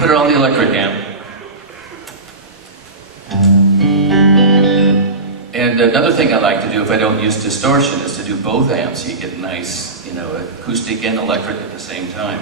put it on the electric amp. And another thing I like to do if I don't use distortion is to do both amps. You get nice, you know, acoustic and electric at the same time.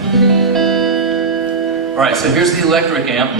All right, so here's the electric amp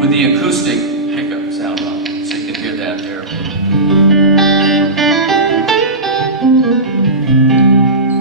with the acoustic pickup sound on, so you can hear that there.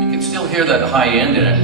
You can still hear that high end in it,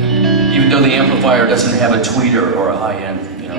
even though the amplifier doesn't have a tweeter or a high end, you know.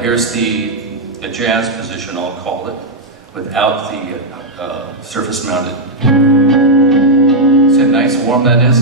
Here's the jazz position, I'll call it, without the surface mounted. See how nice and warm that is?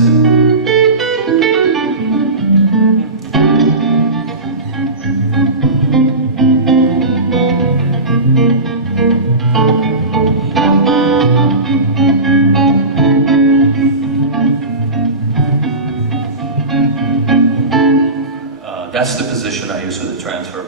That's the position I use with the transfer.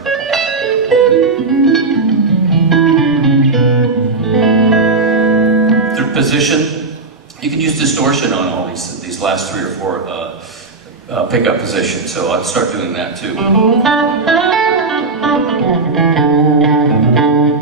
Third position, you can use distortion on all these last 3 or 4 pickup positions, so I'll start doing that too.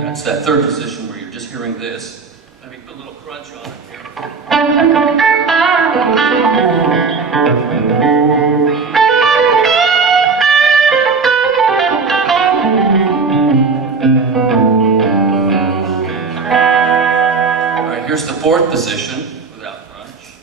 That's that third position where you're just hearing this. Let me put a little crunch on it here. Here's the fourth position without crunch.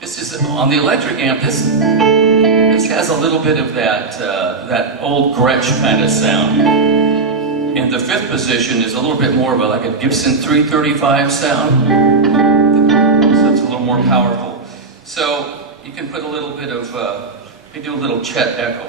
This is on the electric amp. This has a little bit of that old Gretsch kind of sound. And the fifth position is a little bit more of like a Gibson 335 sound. So it's a little more powerful. So you can put a little bit of, you do a little Chet echo.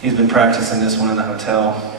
He's been practicing this one in the hotel.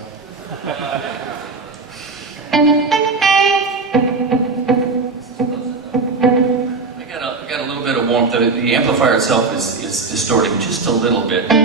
Warmth. The amplifier itself is distorting just a little bit. Put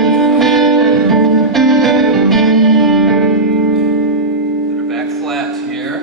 it back flat here.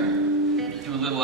Do a little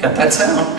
got that sound.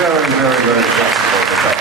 very, very, very flexible guitar.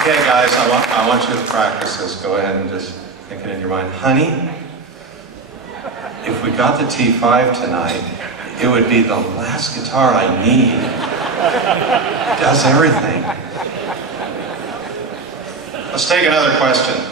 Okay, guys, I want you to practice this. Go ahead and just think it in your mind. Honey, if we got the T5 tonight, it would be the last guitar I need. It does everything. Let's take another question.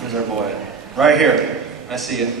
Here's our boy. Right here. I see you.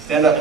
Stand up.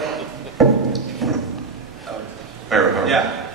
Very. Yeah.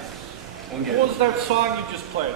We'll get What it. was that song you just played?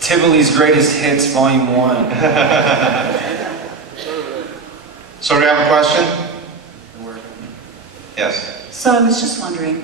Tivoli's Greatest Hits, Volume 1. So do you have a question? Yes. So I was just wondering,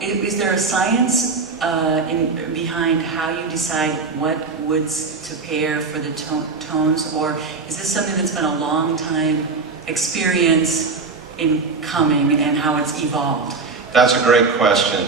is there a science behind how you decide what woods to pair for the tones, or is this something that's been a long time experience in coming and how it's evolved? That's a great question.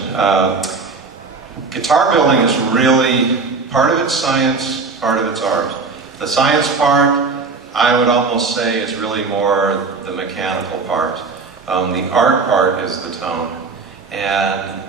Guitar building is really, part of it's science, part of it's art. The science part, I would almost say, is really more the mechanical part. The art part is the tone. And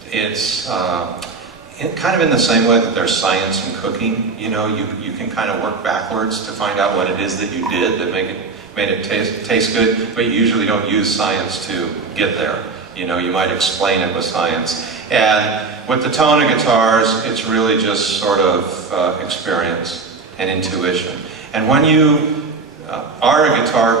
it's kind of in the same way that there's science in cooking. You know, you can kind of work backwards to find out what it is that you did that made it taste good, but you usually don't use science to get there. You know, you might explain it with science. And with the tone of guitars, it's really just sort of experience and intuition. And when you are a guitar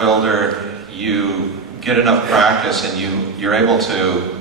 builder, you get enough practice and you're able to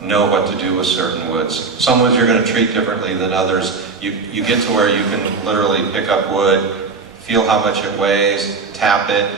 know what to do with certain woods. Some woods you're going to treat differently than others. You get to where you can literally pick up wood, feel how much it weighs, tap it,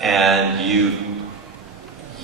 and you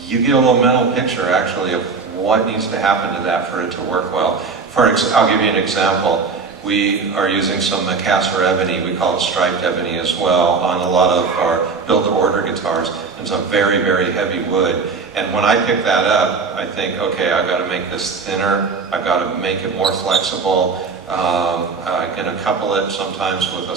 get a little mental picture actually of what needs to happen to that for it to work well. I'll give you an example. We are using some Macassar ebony, we call it striped ebony as well, on a lot of our build-to-order guitars. It's a very, very heavy wood. And when I pick that up, I think, okay, I've got to make this thinner, I've got to make it more flexible. I can couple it sometimes with a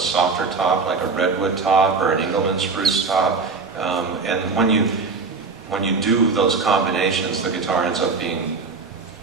softer top, like a redwood top or an Engelmann spruce top. And when you do those combinations, the guitar ends up being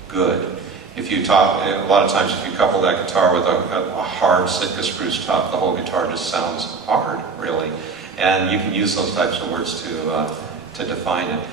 good. A lot of times if you couple that guitar with a hard Sitka spruce top, the whole guitar just sounds hard, really. And you can use those types of words to define it.